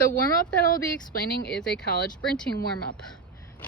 The warm-up that I'll be explaining is a college sprinting warm-up.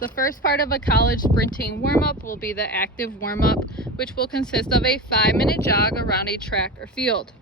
The first part of a college sprinting warm-up will be the active warm-up, which will consist of a 5-minute jog around a track or field.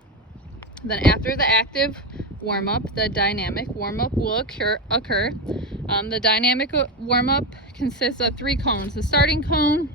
Then after the active warm-up, the dynamic warm-up will occur. The dynamic warm-up consists of 3 cones: the starting cone,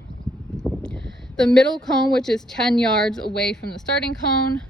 the middle cone, which is 10 yards away from the starting cone,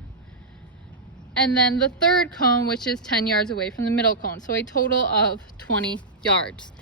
and then the third cone, which is 10 yards away from the middle cone, so a total of 20 yards.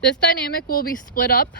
This dynamic will be split up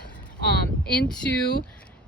into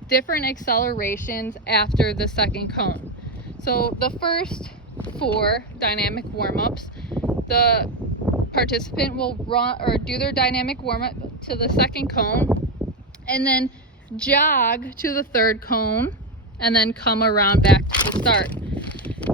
different accelerations after the second cone. So the first 4 dynamic warm-ups, the participant will run or do their dynamic warm-up to the second cone and then jog to the third cone and then come around back to the start.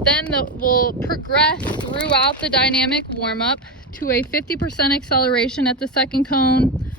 Then we'll progress throughout the dynamic warm-up to a 50% acceleration at the second cone,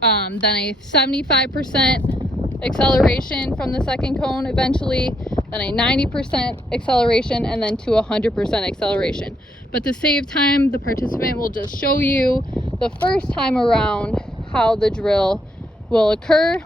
then a 75% acceleration from the second cone eventually, then a 90% acceleration, and then to 100% acceleration. But to save time, the participant will just show you the first time around how the drill will occur.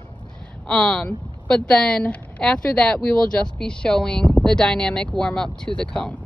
But then after that, we will just be showing the dynamic warm-up to the cone.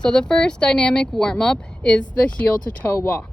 So the first dynamic warm-up is the heel to toe walk.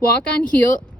Walk on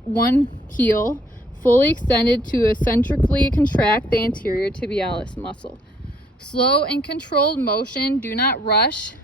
one heel, fully extended to eccentrically contract the anterior tibialis muscle. Slow and controlled motion, do not rush,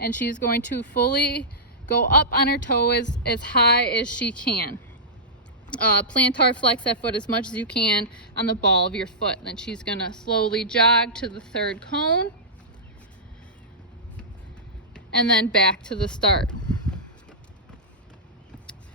and she's going to fully go up on her toe as high as she can. Plantar flex that foot as much as you can on the ball of your foot. Then she's going to slowly jog to the third cone and then back to the start.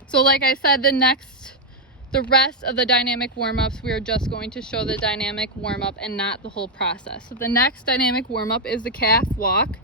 So like I said, the rest of the dynamic warm-ups, we are just going to show the dynamic warm-up and not the whole process. So the next dynamic warm-up is the calf walk.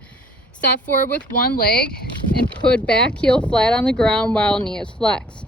Step forward with one leg and put back heel flat on the ground while knee is flexed.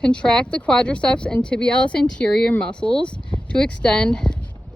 Contract the quadriceps and tibialis anterior muscles to extend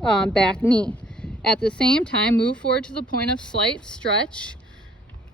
back knee. At the same time, move forward to the point of slight stretch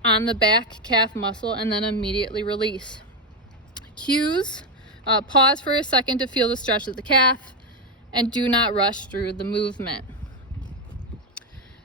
on the back calf muscle and then immediately release. Cues: pause for a second to feel the stretch of the calf and do not rush through the movement.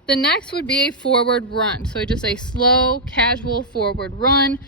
The next would be a forward run. So just a slow, casual forward run,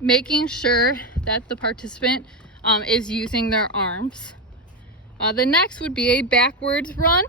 making sure that the participant is using their arms. The next would be a backwards run.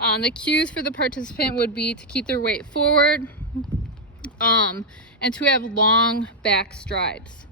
The cues for the participant would be to keep their weight forward and to have long back strides.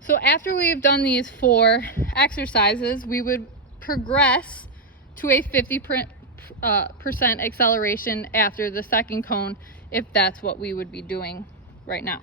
So after we've done these 4 exercises, we would progress to a 50% acceleration after the second cone, if that's what we would be doing right now.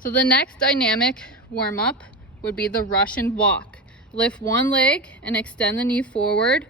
So the next dynamic warm-up would be the Russian walk. Lift one leg and extend the knee forward.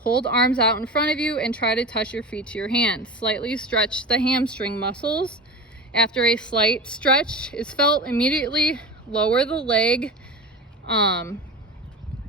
Hold arms out in front of you and try to touch your feet to your hands. Slightly stretch the hamstring muscles. After a slight stretch is felt, immediately lower the leg and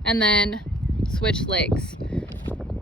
then switch legs.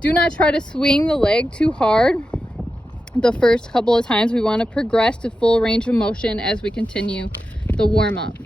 Do not try to swing the leg too hard. The first couple of times we want to progress to full range of motion as we continue the warm-up.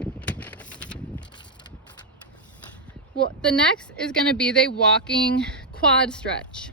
Well, the next is going to be the walking quad stretch.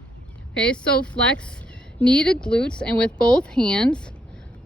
Okay, so flex knee to glutes and with both hands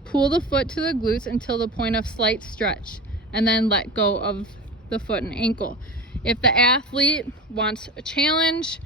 pull the foot to the glutes until the point of slight stretch and then let go of the foot and ankle. If the athlete wants a challenge,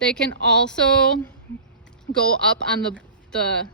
they can also go up on the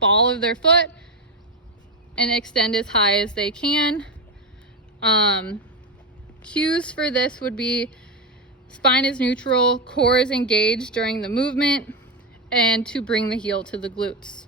ball of their foot and extend as high as they can. Cues for this would be spine is neutral, core is engaged during the movement, and to bring the heel to the glutes.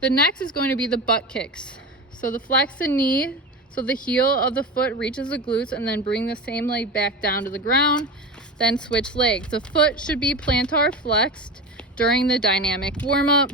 The next is going to be the butt kicks. So the flex the knee so the heel of the foot reaches the glutes and then bring the same leg back down to the ground, then switch legs. The foot should be plantar flexed during the dynamic warm-up.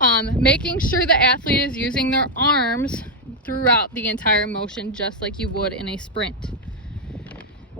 Making sure the athlete is using their arms throughout the entire motion, just like you would in a sprint.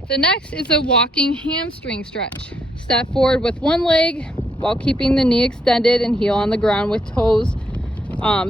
The next is a walking hamstring stretch. Step forward with one leg while keeping the knee extended and heel on the ground with toes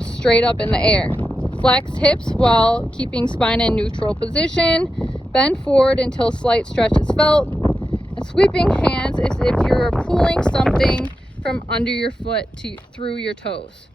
straight up in the air. Flex hips while keeping spine in neutral position. Bend forward until slight stretch is felt. And sweeping hands is if you're pulling something from under your foot through your toes.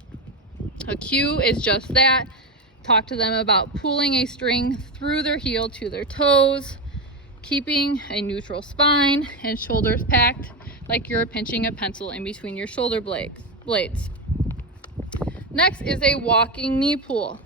A cue is just that. Talk to them about pulling a string through their heel to their toes, keeping a neutral spine and shoulders packed like you're pinching a pencil in between your shoulder blades. Next is a walking knee pull.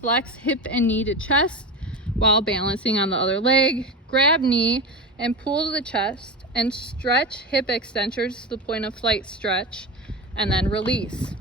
Flex hip and knee to chest while balancing on the other leg. Grab knee and pull to the chest and stretch hip extensors to the point of slight stretch and then release.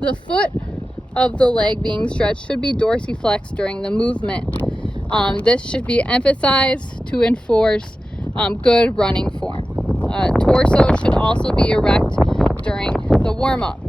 The foot of the leg being stretched should be dorsiflexed during the movement. This should be emphasized to enforce good running form. Torso should also be erect during the warm-up.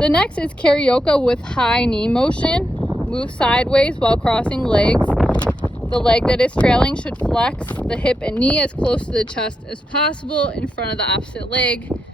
The next is karaoke with high knee motion. Move sideways while crossing legs. The leg that is trailing should flex the hip and knee as close to the chest as possible in front of the opposite leg.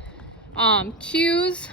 Cues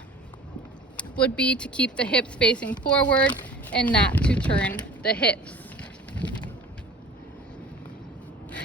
would be to keep the hips facing forward and not to turn the hips.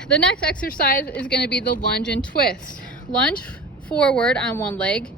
The next exercise is going to be the lunge and twist. Lunge forward on one leg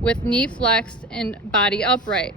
with knee flexed and body upright.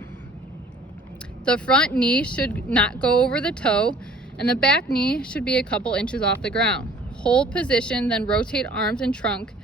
The front knee should not go over the toe, and the back knee should be a couple inches off the ground. Hold position, then rotate arms and trunk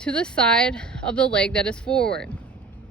to the side of the leg that is forward.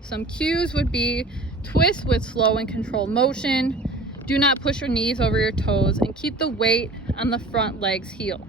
Some cues would be twist with slow and controlled motion. Do not push your knees over your toes and keep the weight on the front leg's heel.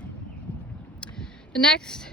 The next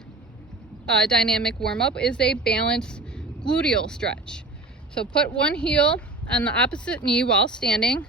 dynamic warm-up is a balanced gluteal stretch. So put one heel on the opposite knee while standing.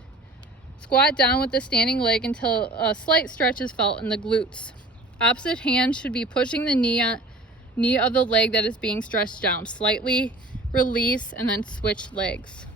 Squat down with the standing leg until a slight stretch is felt in the glutes. Opposite hand should be pushing the knee of the leg that is being stretched down slightly. Release and then switch legs.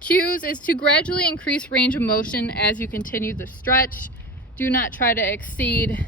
Cues is to gradually increase range of motion as you continue the stretch. Do not try to exceed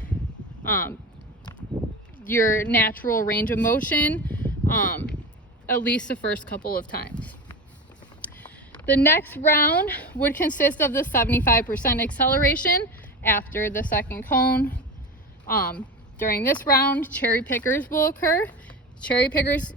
your natural range of motion, at least the first couple of times. The next round would consist of the 75% acceleration after the second cone. During this round, cherry pickers will occur. Cherry pickers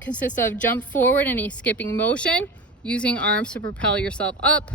consist of jump forward in a skipping motion, using arms to propel yourself up.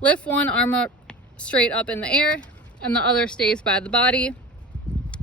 Lift one arm up straight up in the air and the other stays by the body.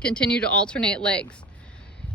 Continue to alternate legs.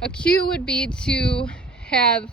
A cue would be to have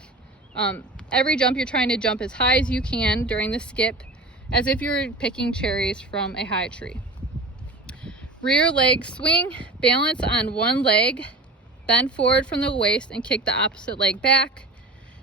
every jump you're trying to jump as high as you can during the skip, as if you're picking cherries from a high tree. Rear leg swing, balance on one leg, bend forward from the waist and kick the opposite leg back.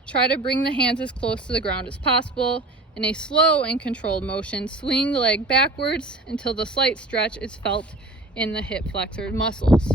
Try to bring the hands as close to the ground as possible. In a slow and controlled motion, swing the leg backwards until the slight stretch is felt in the hip flexor muscles.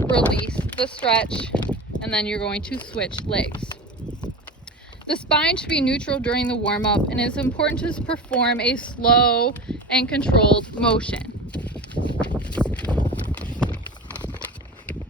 Release the stretch, and then you're going to switch legs. The spine should be neutral during the warm-up, and it's important to perform a slow and controlled motion.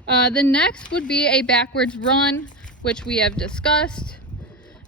The next would be a backwards run, which we have discussed.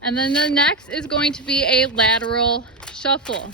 And then the next is going to be a lateral shuffle.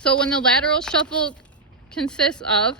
So when the lateral shuffle consists of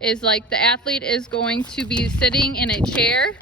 is like the athlete is going to be sitting in a chair.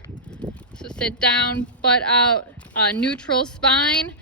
So sit down, butt out, neutral spine.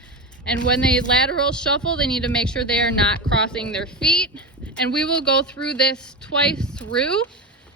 And when they lateral shuffle, they need to make sure they are not crossing their feet. And we will go through this twice through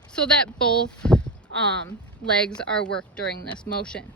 so that both legs are worked during this motion.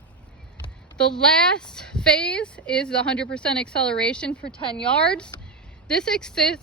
The last phase is the 100% acceleration for 10 yards. This is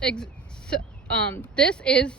the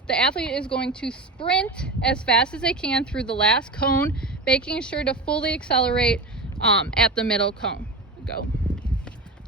athlete is going to sprint as fast as they can through the last cone, making sure to fully accelerate at the middle cone. Go.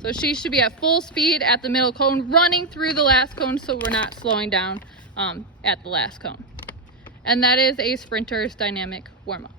So she should be at full speed at the middle cone, running through the last cone so we're not slowing down at the last cone. And that is a sprinter's dynamic warm-up.